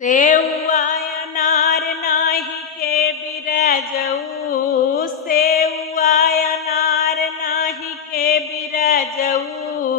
सेउआ अनार नाही के बिरजऊ, सेउआ अनार नाही के बिरजऊ।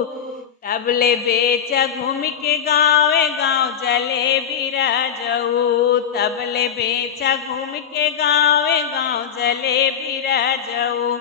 तबले बेच घूम के गाँवे गाँव जले बिरजऊ, तबले बेच घूम के गाँवे गाँव जले बिरजऊ।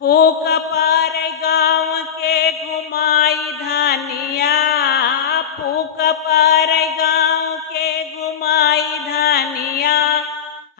फूक पार गाँव के घुमाई धानिया, फूक पार गाँव के घुमाई धानिया।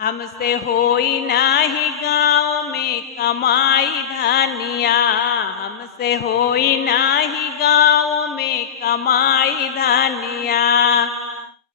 हमसे होई नाही गाँव में कमाई धानिया, हमसे होई नाही गाँव में कमाई धानिया।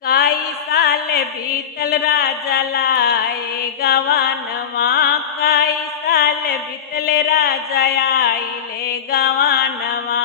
कई साल बीतल राजा लाए गवानवा, कई साल बीतल राजा आइले गवानवा।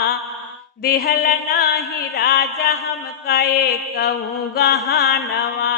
दिहल नाही राजा हम कहे कहूँ गहानवा।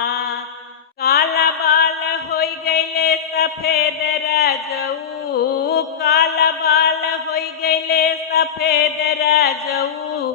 काला बाल होई गईले सफेद राजऊ, काला बाल होई गईले सफेद राजऊ।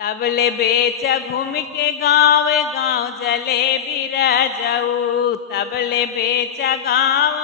तबले बेच घूम के गाँव गाँव जले बिरजऊ, तबले बेच गाँव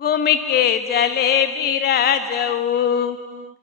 घूम के जले बिरजऊ।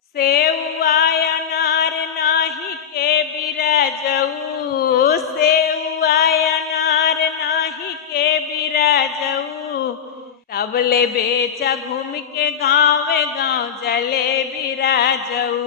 सेउआ अनार नाही के बिरजऊ, सेउआ अनार नाही के बिरजऊ। तबले बेच घूम के गाँव गाँव जले बिरजऊ।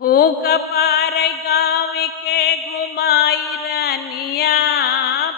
फूक पार गाँव के घुमाई रानिया,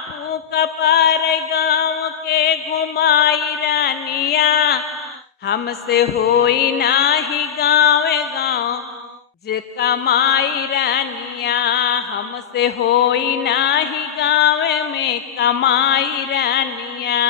फूक पार गाँव के घुमाई रानिया। हमसे होई नाही गाँव गाँव जे कमाई रानिया, हमसे होई नाही गाँव में कमाई रानिया।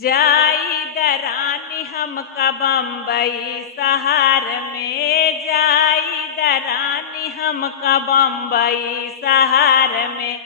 जाई दरानी हमका बम्बई शहर में, जाई दरानी हमका बम्बई शहर में।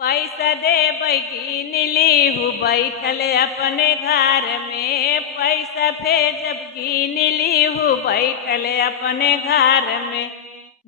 पैसा दे गिन लीहू बैठल अपने घर में, पैसा भेजब गिन लीहू बैठल अपने घर में।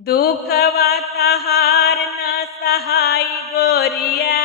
दुखवा तहार न सहाई गोरिया,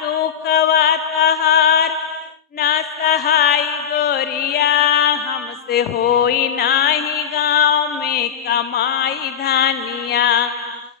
दुखवा तहार न सहाई गोरिया। हमसे होई नाही गाँव में कमाई धानिया,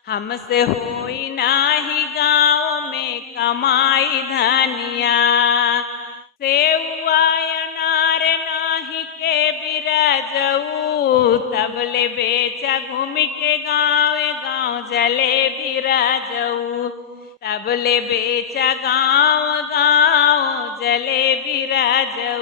हमसे होई नाही गाँव में कमाई धानिया। सेउआ अनार नाही के बिरजऊ, तबले बेच घूम के गाँव गाँव जले बिरजऊ, तबले बेच गाँव गाँव जले बिरजऊ।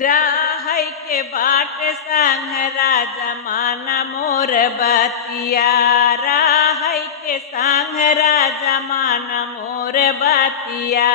राहै के बाट संग राजा माना मोर बतिया, राहै के संग राजा माना मोर बतिया।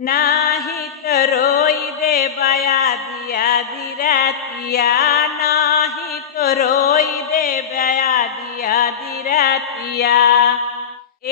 नाही तो रोई दे बया दिया दिरतिया, नाही तो रोई दे बया दिया दिरतिया।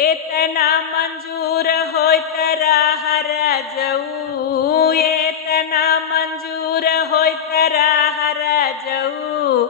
इतना मंजूर होत रह राजऊ, इतना मंजूर होत रह राजऊ।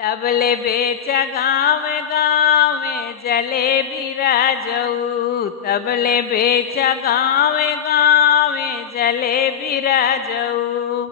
तबले बेच गाँव गाँव जले बिरजऊ, तबले बेच गाँव गाँव जले बिरजऊ।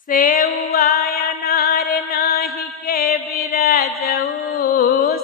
सेउआ अनार नाही के बिरजऊ,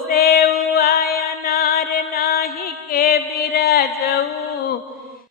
सेउआ अनार नाही के बिरजऊ।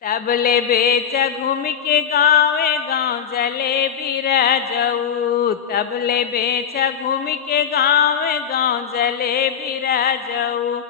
तबले बेच घूम के गाँव गाँव जले बिरजऊ, तबले बेच घूम के गाँव गाँव जले बिरजऊ।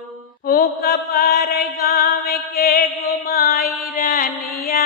फूक पार गाँव के घुमाई रानिया,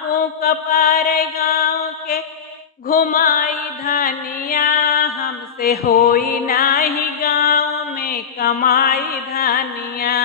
फूक पार गाँव के घुमाई धानिया। हमसे होई नाही गाँव में कमाई धानिया,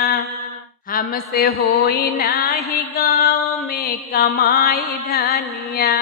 हमसे होई नाही गाँव में कमाई धानिया।